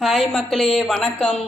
Hi மக்களே, வணக்கம்.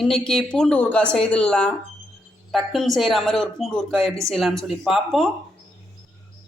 இன்றைக்கி பூண்டு ஊறுகாய் செய்துடலாம். டக்குன்னு செய்கிற மாதிரி ஒரு பூண்டு ஊறுகாய் எப்படி செய்யலான்னு சொல்லி பார்ப்போம்.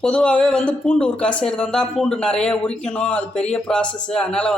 பொதுவாகவே பூண்டு ஊறுகாய் செய்கிறதா இருந்தால் பூண்டு நிறைய உரிக்கணும், அது பெரிய ப்ராசஸ்ஸு. அதனால்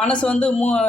மனசு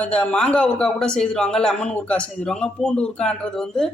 இந்த மாங்காய் ஊறுகாய் கூட செய்திருவாங்க, லெமன் ஊறுகாய் செய்திருவாங்க. பூண்டு ஊறுகாய்ன்றது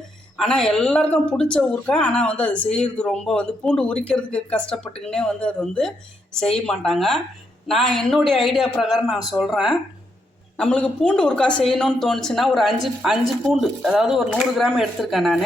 ஆனால் எல்லாருக்கும் பிடிச்ச ஊறுகாய். ஆனால் அது செய்கிறது ரொம்ப பூண்டு உரிக்கிறதுக்கு கஷ்டப்பட்டுக்கினே அது செய்ய மாட்டாங்க. நான் என்னுடைய ஐடியா பிரகாரம் நான் சொல்கிறேன். நம்மளுக்கு பூண்டு ஊறுகாய் செய்யணும்னு தோணுச்சுன்னா ஒரு அஞ்சு பூண்டு, அதாவது ஒரு 100 கிராம் எடுத்திருக்கேன் நான்.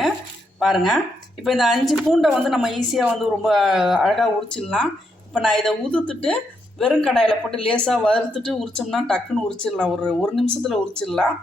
பாருங்கள், இப்போ இந்த 5 பூண்டை நம்ம ஈஸியாக ரொம்ப அழகாக உரிச்சிடலாம். இப்போ நான் இதை உதுத்துட்டு வெறும் கடாயில் போட்டு லேசாக வறுத்துட்டு உரித்தோம்னா டக்குன்னு உரிச்சிடலாம். ஒரு நிமிஷத்தில் உரிச்சிடலாம்.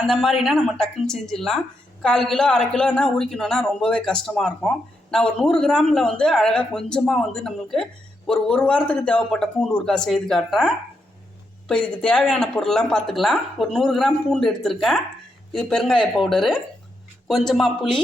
அந்த மாதிரினா நம்ம டக்குன்னு செஞ்சிடலாம். 1/4 கிலோ 1/2 கிலோனா உரிக்கணுன்னா ரொம்பவே கஷ்டமாக இருக்கும். நான் ஒரு 100 கிராமில் அழகாக கொஞ்சமாக நம்மளுக்கு ஒரு வாரத்துக்கு தேவைப்பட்ட பூண்டு ஊறுகாய் செய்து காட்டுறேன். இப்போ இதுக்கு தேவையான பொருள்லாம் பார்த்துக்கலாம். ஒரு 100 கிராம் பூண்டு எடுத்திருக்கேன். இது பெருங்காய பவுடரு, கொஞ்சமாக புளி,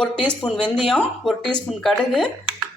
1 டீஸ்பூன் வெந்தயம், 1 டீஸ்பூன் கடுகு,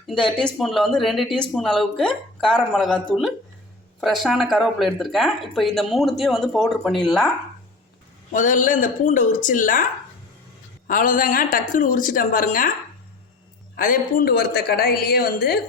இந்த டீஸ்பூனில் 2 டீஸ்பூன் அளவுக்கு கார மிளகாத்தூள், ஃப்ரெஷ்ஷான கருவேப்பிலை எடுத்திருக்கேன். இப்போ இந்த 3த்தையும் பவுட்ரு பண்ணிடலாம். முதல்ல இந்த பூண்டை உரிச்சிடலாம். அவ்வளோதாங்க, டக்குன்னு உரிச்சிட்டேன் பாருங்கள். அதே பூண்டு வறுத்த கடாயிலேயே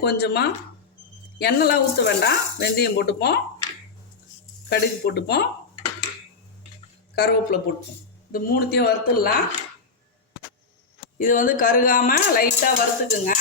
கொஞ்சமாக எண்ணெய்லாம் ஊற்ற வேண்டாம். வெந்தயம் போட்டுப்போம், கடுகு போட்டுப்போம், கருவேப்பிலை போட்டுப்போம். இது 3த்தையும் வறுத்துடலாம். இது கருகாமல் லைட்டாக வறுத்துக்குங்க.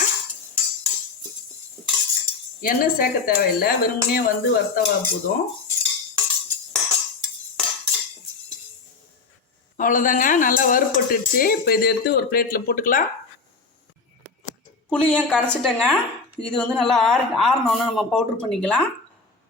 எண்ணெய் சேர்க்க தேவையில்லை, வெறுமனே வறுத்தா போதும். அவ்வளோதாங்க, நல்லா வறுப்பட்டுடுச்சு. இப்போ இதை எடுத்து ஒரு பிளேட்டில் போட்டுக்கலாம். புளியும் கரைச்சிட்டேங்க. இது நல்லா ஆறினோன்னு நம்ம பவுட்ரு பண்ணிக்கலாம்.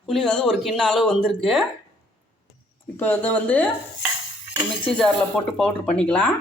புளி 1 கிண்ண அளவு வந்திருக்கு. இப்போ இதை மிக்ஸி ஜாரில் போட்டு பவுட்ரு பண்ணிக்கலாம்.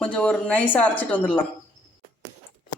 கொஞ்சம் ஒரு நைஸாக அரைச்சிட்டு வந்துடலாம்.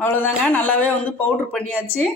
அவ்வளோதாங்க, நல்லாவே பவுட்ரு பண்ணியாச்சு.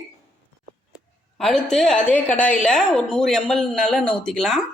அடுத்து அதே கடாயில் ஒரு 100 ml நல்லெண்ணெய் ஊற்றிக்கலாம்.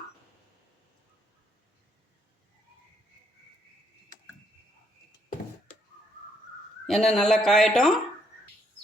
எண்ணெய் நல்லா காயட்டும்.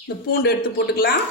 இந்த பூண்டு எடுத்து போட்டுக்கலாம்.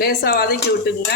லேசாக வதக்கி விட்டுக்குங்க.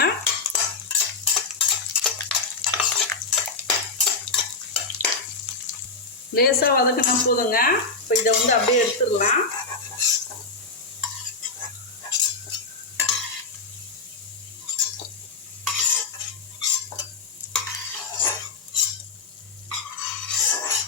லேசாக வதக்கினா போதுங்க. இப்போ இதை அப்படியே எடுத்துடலாம்.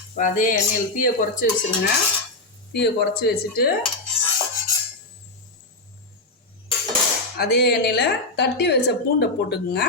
இப்போ அதே எண்ணெயில் தீயை குறைச்சி வச்சுருங்க. தீயை குறைச்சி வச்சுட்டு அதே எண்ணெயில் தட்டி வச்ச பூண்டை போட்டுக்குங்க.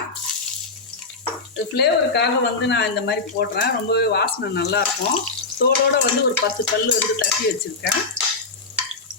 இது ஃப்ளேவருக்காக நான் இந்த மாதிரி போடுறேன். ரொம்பவே வாசனை நல்லாயிருக்கும். தோலோடு ஒரு 10 பல் தட்டி வச்சுருக்கேன்.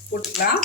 போட்டுக்கலாம்.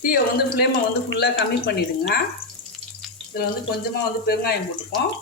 தீயை ஃப்ளேமை ஃபுல்லாக கம்மி பண்ணிவிடுங்க. இதில் கொஞ்சமாக பெருங்காயம் போட்டுப்போம்.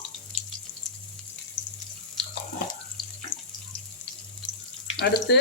அடுத்து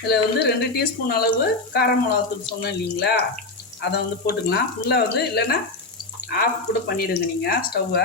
இதில் 2 டீஸ்பூன் அளவு கார மிளகாத்தூள் சொன்னேன் இல்லைங்களா, அதை போட்டுக்கலாம். ஃபுல்லாக இல்லைன்னா ஆஃப் கூட பண்ணிவிடுங்க. நீங்கள் ஸ்டவ்வை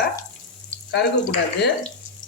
கருகக்கூடாது.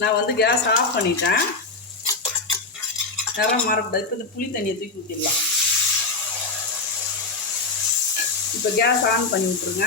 நான் கேஸ் ஆஃப் பண்ணிட்டேன். நிறம் மாறக்கூடாது. இப்போ இந்த புளி தண்ணியை தூக்கி ஊற்றிடலாம். இப்போ கேஸ் ஆன் பண்ணி விட்ருங்க.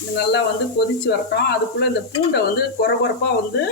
இது நல்லா கொதித்து வரட்டும். அதுக்குள்ளே இந்த பூண்டை குறப்பாக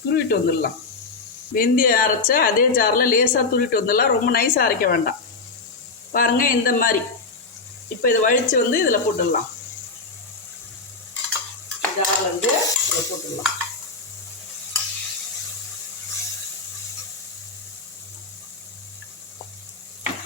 துருவிட்டு வந்துடலாம். வெந்தயம் அரைச்ச அதே ஜாரில் லேசாக துருவிட்டு வந்துடலாம். ரொம்ப நைஸாக அரைக்க வேண்டாம். பாருங்கள், இந்த மாதிரி. இப்போ இதை வழித்து இதில் போட்டுடலாம். ஜாரில் இதில் போட்டுடலாம்.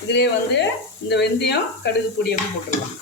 இதிலே இந்த வெந்தயம் கடுகு பொடியும் போட்டுடலாம்.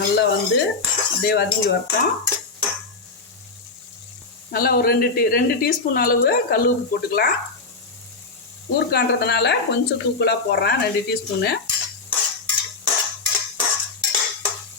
நல்லா அப்படியே வதங்கி வரட்டும். நல்லா ஒரு 2 டீஸ்பூன் அளவு கல் உப்பு போட்டுக்கலாம். ஊறுகாய்ன்றதுனால கொஞ்சம் தூக்கலாக போடுறேன். 2 டீஸ்பூனு.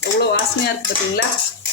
எவ்வளோ வாசனையாக இருக்குது பார்த்தீங்களா.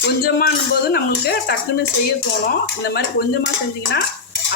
கொஞ்சமானும் போது நம்மளுக்கு டக்குன்னு செய்ய தோணும். இந்த மாதிரி கொஞ்சமாக செஞ்சிங்கன்னா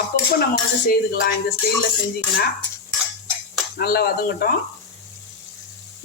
அப்பப்போ நம்ம செய்துக்கலாம். இந்த ஸ்டைலில் செஞ்சிங்கன்னா நல்லா வதங்கட்டும்.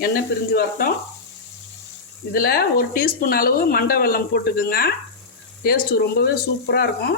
எண்ணெய் பிரிஞ்சு வரட்டும். இதில் 1 டீஸ்பூன் அளவு மண்டை வெல்லம் போட்டுக்குங்க. டேஸ்ட்டு ரொம்பவே சூப்பராக இருக்கும்,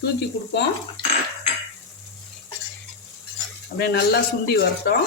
தூக்கி கொடுப்போம். அப்படியே நல்லா சுண்டி வரட்டும்.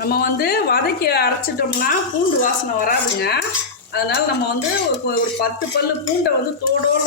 நம்ம வந்து வதக்கி அரைச்சிட்டோம்னா பூண்டு வாசனை வராதுங்க. அதனால் நம்ம வந்து ஒரு 10 பல்லு பூண்டை வந்து தோடோட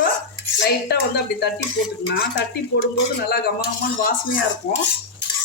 லைட்டாக வந்து அப்படி தட்டி போட்டுக்கலாம். தட்டி போடும்போது நல்லா கமகமான வாசனையாக இருக்கும்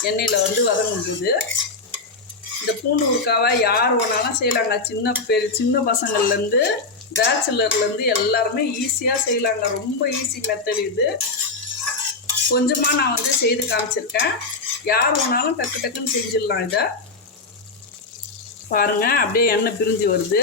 எண்ணெயில் வந்து வதங்கும்போது. இந்த பூண்டு ஊறுகாவை யார் வேணாலும் செய்யலாங்க. சின்ன பசங்கள்லேருந்து பேச்சுலர்லேருந்து எல்லாருமே ஈஸியாக செய்யலாங்க. ரொம்ப ஈஸி மெத்தட் இது. கொஞ்சமாக நான் வந்து செய்து காமிச்சிருக்கேன். யார் வேணாலும் டக்கு டக்குன்னு செஞ்சிடலாம். இதை பாருங்கள், அப்படியே எண்ணெய் பிரிஞ்சு வருது.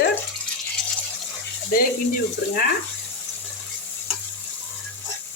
அப்படியே கிண்டி விட்டுருங்க.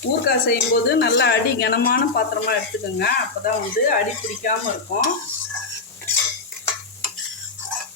ஊறுகாய் செய்யும்போது நல்லா அடி கனமான பாத்திரமாக எடுத்துக்கோங்க. அப்போ தான் வந்து அடி பிடிக்காமல் இருக்கும்.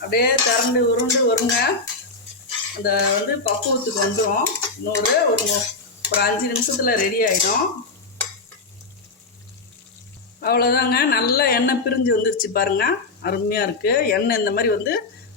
அப்படியே திரண்டு உருண்டு வருங்க. அந்த வந்து பக்குவத்துக்கு வந்துடும். ஒரு 5 நிமிஷத்தில் ரெடி ஆகிடும். அவ்வளோதாங்க. நல்லா எண்ணெய் பிரிஞ்சு வந்துருச்சு பாருங்கள், அருமையாக இருக்குது. எண்ணெய் இந்த மாதிரி வந்து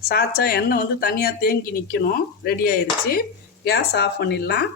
சாய்ச்சா எண்ணெய் வந்து தனியாக தேங்கி நிற்கணும். ரெடி ஆயிடுச்சு. கேஸ் ஆஃப் பண்ணிடலாம்.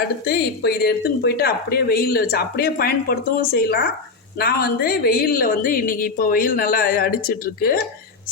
அடுத்து இப்போ இதை எடுத்துன்னு போயிட்டு அப்படியே வெயிலில் வச்சு அப்படியே பயன்படுத்தவும் செய்யலாம். நான் வந்து வெயிலில் வந்து இன்றைக்கி இப்போ வெயில் நல்லா அடிச்சிட்ருக்கு.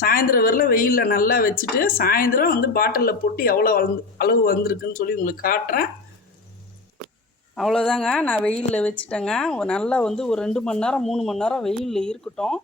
சாயந்தரம் வரல வெயிலில் நல்லா வச்சுட்டு சாயந்தரம் வந்து பாட்டிலில் போட்டு எவ்வளோ அளவு வந்திருக்குன்னு சொல்லி உங்களுக்கு காட்டுறேன். அவ்வளோதாங்க. நான் வெயிலில் வச்சுட்டேங்க. நல்லா வந்து ஒரு 2 மணி நேரம் 3 மணி நேரம் வெயிலில் இருக்கட்டும்.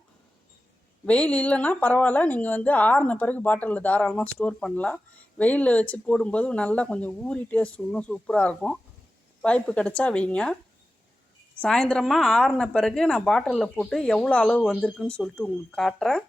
வெயில் இல்லைன்னா பரவாயில்ல, நீங்கள் வந்து ஆறின பிறகு பாட்டிலில் தாராளமாக ஸ்டோர் பண்ணலாம். வெயிலில் வச்சு போடும்போது நல்லா கொஞ்சம் ஊறி டேஸ்ட் இன்னும் சூப்பராக இருக்கும். வாய்ப்பு கிடச்சா வைங்க. சாயந்தரமாக ஆறின பிறகு நான் பாட்டிலில் போட்டு எவ்வளோ அளவு வந்திருக்குன்னு சொல்லிட்டு உங்களுக்கு காட்டுறேன்.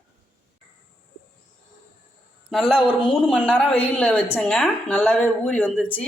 நல்லா ஒரு 3 மணி நேரம் வெயிலில் வச்சேங்க. நல்லாவே ஊறி வந்துருச்சு.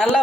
நல்லா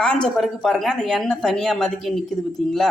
காஞ்ச பிறகு பாருங்கள், அந்த எண்ணெய் தனியாக மதிக்கி நிற்கிது பார்த்தீங்களா.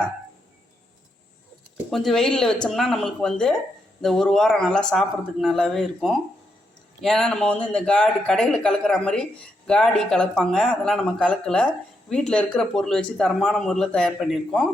கொஞ்சம் வெயிலில் வச்சோம்னா நம்மளுக்கு வந்து இந்த ஒரு வாரம் நல்லா சாப்பிட்றதுக்கு நல்லாவே இருக்கும். ஏன்னா நம்ம வந்து இந்த கடையில் கலக்கிற மாதிரி காடி கலப்பாங்க, அதெல்லாம் நம்ம கலக்கலை. வீட்டில் இருக்கிற பொருள் வச்சு தரமான முறையில் தயார் பண்ணியிருக்கோம்.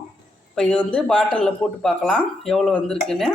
இப்போ இது வந்து பாட்டிலில் போட்டு பார்க்கலாம் எவ்வளோ வந்திருக்குன்னு.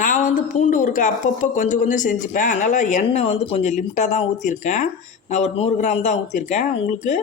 நான் வந்து பூண்டு ஊறுகாய் அப்பப்போ கொஞ்சம் கொஞ்சம் செஞ்சுப்பேன். அதனால் எண்ணெய் வந்து கொஞ்சம் லிமிட்டாக தான் ஊற்றிருக்கேன். நான் ஒரு 100 கிராம் தான் ஊற்றிருக்கேன். உங்களுக்கு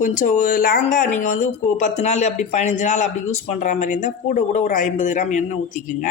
கொஞ்சம் லாங்காக நீங்கள் வந்து 10 நாள் அப்படி 15 நாள் அப்படி யூஸ் பண்ணுற மாதிரி இருந்தால் கூட ஒரு 50 கிராம் எண்ணெய் ஊற்றிக்குங்க.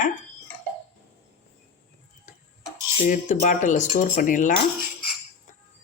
எடுத்து பாட்டிலில் ஸ்டோர் பண்ணிடலாம்.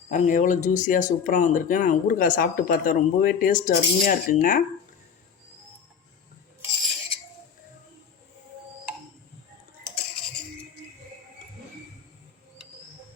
பாருங்கள் எவ்வளோ ஜூஸியாக சூப்பராக வந்திருக்கு. நான் ஊறுகாய் சாப்பிட்டு பார்த்தேன், ரொம்பவே டேஸ்ட் அருமையாக இருக்குங்க.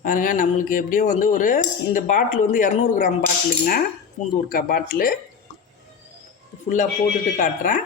பாருங்க, நம்மளுக்கு எப்படியோ வந்து இந்த பாட்டில் வந்து 200 கிராம் பாட்டிலுங்க, பூண்டு ஊறுகாய் பாட்டிலு. ஃபுல்லாக போட்டுட்டு காட்டுறேன்.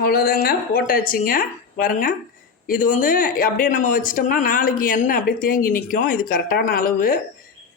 அவ்வளோதாங்க, போட்டாச்சுங்க. பாருங்க, இது வந்து அப்படியே நம்ம வச்சிட்டோம்னா நாளைக்கு எண்ணெய் அப்படியே தேங்கி நிற்கும். இது கரெக்டான அளவு.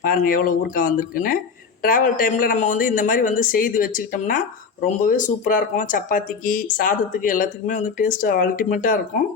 பாருங்கள் எவ்வளோ ஊறுகாய் வந்திருக்குன்னு. ட்ராவல் டைமில் நம்ம வந்து இந்த மாதிரி வந்து செய்து வச்சுக்கிட்டோம்னா ரொம்பவே சூப்பராக இருக்கும். சப்பாத்திக்கு, சாதத்துக்கு, எல்லாத்துக்குமே வந்து டேஸ்ட்டு அல்டிமேட்டாக இருக்கும்.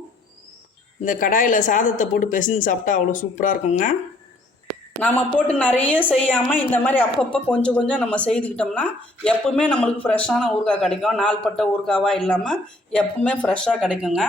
இந்த கடாயில் சாதத்தை போட்டு பிசைஞ்சு சாப்பிட்டா அவ்வளோ சூப்பராக இருக்குங்க. நம்ம போட்டு நிறைய செய்யாமல் இந்த மாதிரி அப்பப்போ கொஞ்சம் கொஞ்சம் நம்ம செய்துக்கிட்டோம்னா எப்பவுமே நம்மளுக்கு ஃப்ரெஷ்ஷான ஊறுகாய் கிடைக்கும். நாள்பட்ட ஊறுகாவாக இல்லாமல் எப்பவுமே ஃப்ரெஷ்ஷாக கிடைக்குங்க.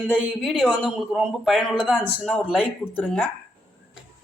இந்த வீடியோ வந்து உங்களுக்கு ரொம்ப பயனுள்ளதாக இருந்துச்சுன்னா ஒரு லைக் கொடுத்துருங்க.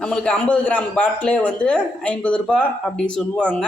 நம்மளுக்கு 50 கிராம் பாட்டிலே வந்து 50 ரூபாய் அப்படி சொல்லுவாங்க.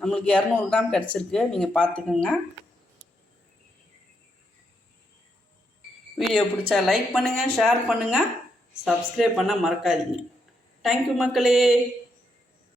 நம்மளுக்கு 200 கிராம் கிடச்சிருக்கு. நீங்கள் பார்த்துக்கோங்க. வீடியோ பிடிச்சா லைக் பண்ணுங்கள், ஷேர் பண்ணுங்கள், சப்ஸ்கிரைப் பண்ண மறக்காதீங்க. தேங்க்யூ மக்களே.